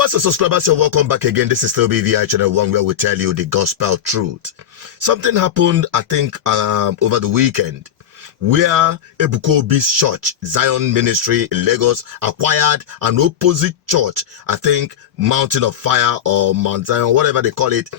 Viewers and subscribers, you're welcome back again. This is still BVI Channel 1, where we tell you the gospel truth. Something happened, I think, over the weekend, where Ebuka's church, Zion Ministry in Lagos, acquired an opposite church, I think Mountain of Fire or Mount Zion, whatever they call it,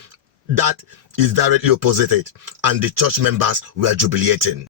that is directly opposite it. And the church members were jubilating.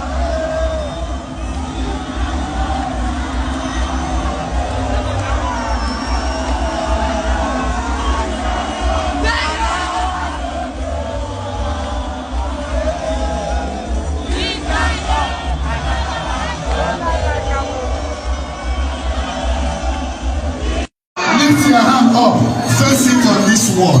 Lift your hand up, face it on this wall.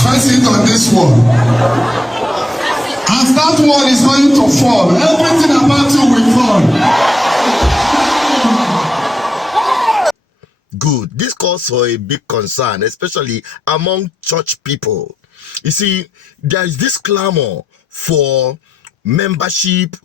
Face it on this wall. As that wall is going to fall, everything about you will fall. Good. This calls for a big concern, especially among church people. You see, there is this clamor for membership,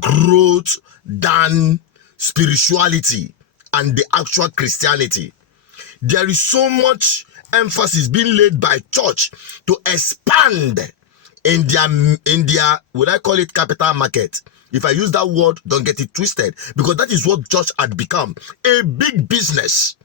growth than spirituality and the actual Christianity. There is so much emphasis being laid by church to expand in their would I call it capital market. If I use that word, don't get it twisted, because that is what church had become, a big business.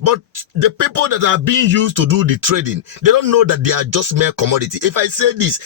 But the people that are being used to do the trading, they don't know that they are just mere commodity. If I say this,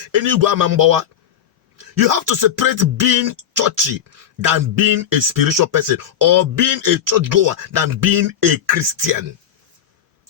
you have to separate being churchy than being a spiritual person, or being a churchgoer than being a Christian.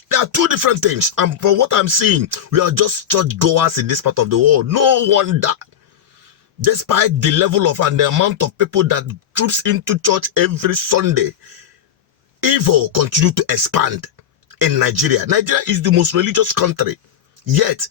There are two different things. And from what I'm seeing, we are just churchgoers in this part of the world. No wonder, despite the level of and the amount of people that troops into church every Sunday, evil continue to expand in Nigeria. Nigeria is the most religious country, yet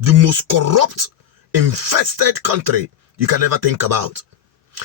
the most corrupt, infested country you can ever think about.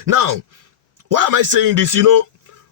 Now, why am I saying this? You know,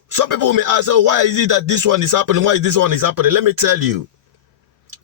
some people may ask, oh, why is it that this one is happening? Why is this one is happening? Let me tell you.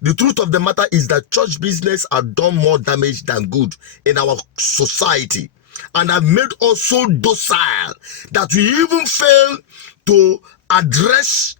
The truth of the matter is that church business have done more damage than good in our society, and have made us so docile that we even fail to address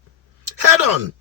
head-on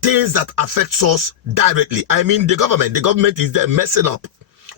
things that affects us directly. I mean, the government is there messing up.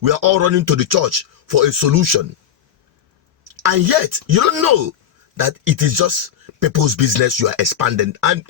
We are all running to the church for a solution, and yet you don't know that it is just people's business you are expanding. And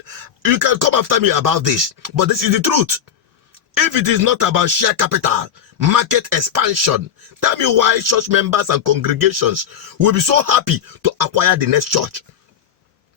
you can come after me about this, but this is the truth. If it is not about share capital, market expansion, tell me why church members and congregations will be so happy to acquire the next church.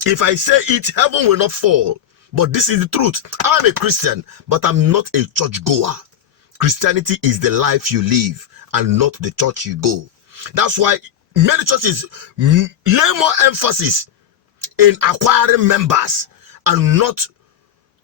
If I say it, heaven will not fall. But this is the truth. I'm a Christian, but I'm not a church goer. Christianity is the life you live and not the church you go. That's why many churches lay more emphasis in acquiring members and not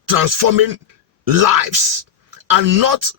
transforming lives. and not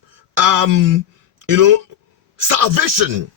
salvation,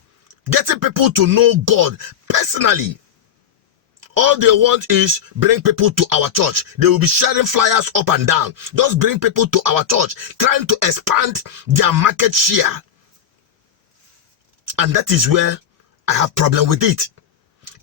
getting people to know God personally. All they want is bring people to our church. They will be sharing flyers up and down. Just bring people to our church, trying to expand their market share. And that is where I have problem with it.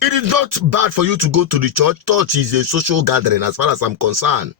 It is not bad for you to go to the church. Church is a social gathering as far as I'm concerned.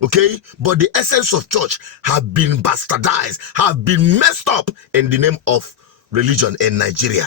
Okay? But the essence of church have been bastardized, have been messed up in the name of religion in Nigeria.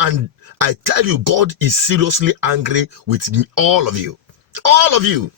And I tell you, God is seriously angry with me, all of you. All of you.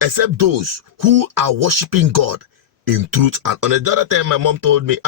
Except those who are worshiping God in truth. And on the other time, my mom told me,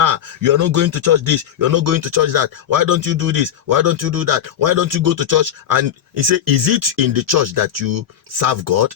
you're not going to church this, you're not going to church that. Why don't you do this? Why don't you do that? Why don't you go to church? And he said, is it in the church that you serve God?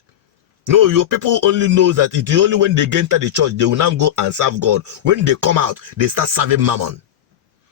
No, your people only know that it is only when they enter the church, they will now go and serve God. When they come out, they start serving mammon.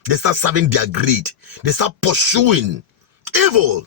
They start serving their greed. They start pursuing evil.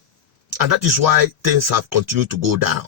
And that is why things have continued to go down.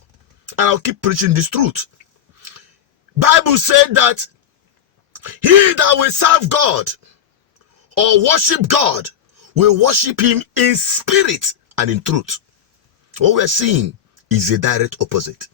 And I'll keep preaching this truth. Bible said that he that will serve God or worship God will worship him in spirit and in truth. What we're seeing is a direct opposite.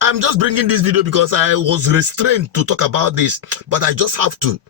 I'm just bringing this video because I was restrained to talk about this, but I just have to,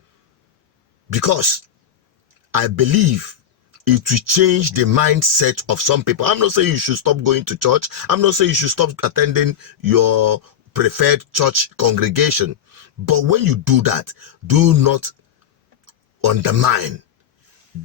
because I believe it will change the mindset of some people. I'm not saying you should stop going to church. I'm not saying you should stop attending your preferred church congregation. But when you do that, do not undermine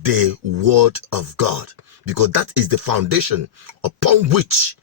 the word of God, because that is the foundation upon which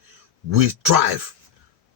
we thrive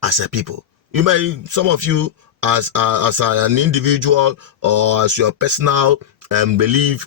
as a people. You may, some of you as an individual or as your personal belief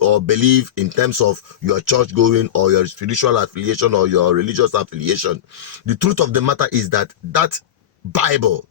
in terms of your church going or your spiritual affiliation or your religious affiliation, the truth of the matter is that that Bible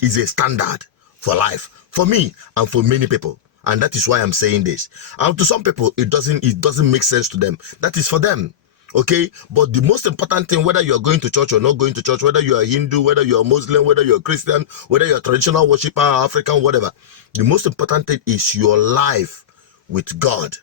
is a standard for life, for me and for many people. And that is why I'm saying this. And to some people, it doesn't make sense to them. That is for them. Okay, but the most important thing, whether you are going to church or not going to church, whether you are Hindu, whether you are Muslim, whether you are Christian, whether you are traditional worshiper, African, whatever, the most important thing is your life with God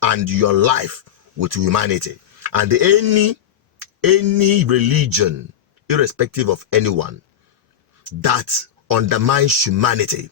and your life with humanity. And any religion, irrespective of anyone, that undermines humanity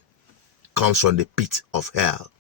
comes from the pit of hell.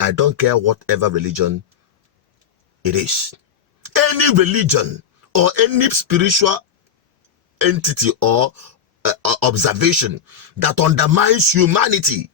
I don't care whatever religion it is. Any religion or any spiritual entity or observation that undermines humanity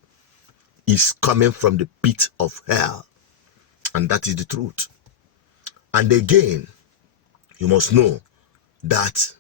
is coming from the pit of hell. And that is the truth. And again, you must know that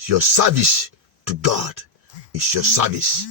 your service to God is your service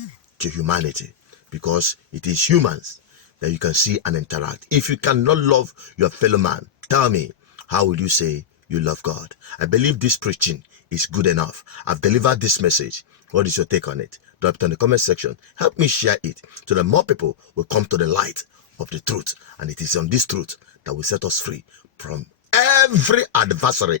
to humanity, because it is humans that you can see and interact. If you cannot love your fellow man, tell me, how will you say you love God? I believe this preaching is good enough. I've delivered this message. What is your take on it? Drop it in the comment section. Help me share it so that more people will come to the light of the truth. And it is on this truth that will set us free from every adversary,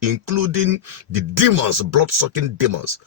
including the demons, blood-sucking demons,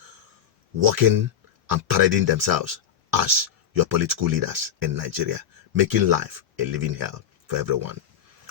walking and parading themselves as your political leaders in Nigeria, making life a living hell for everyone.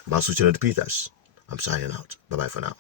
Masuchinot Peters, I'm signing out. Bye-bye for now.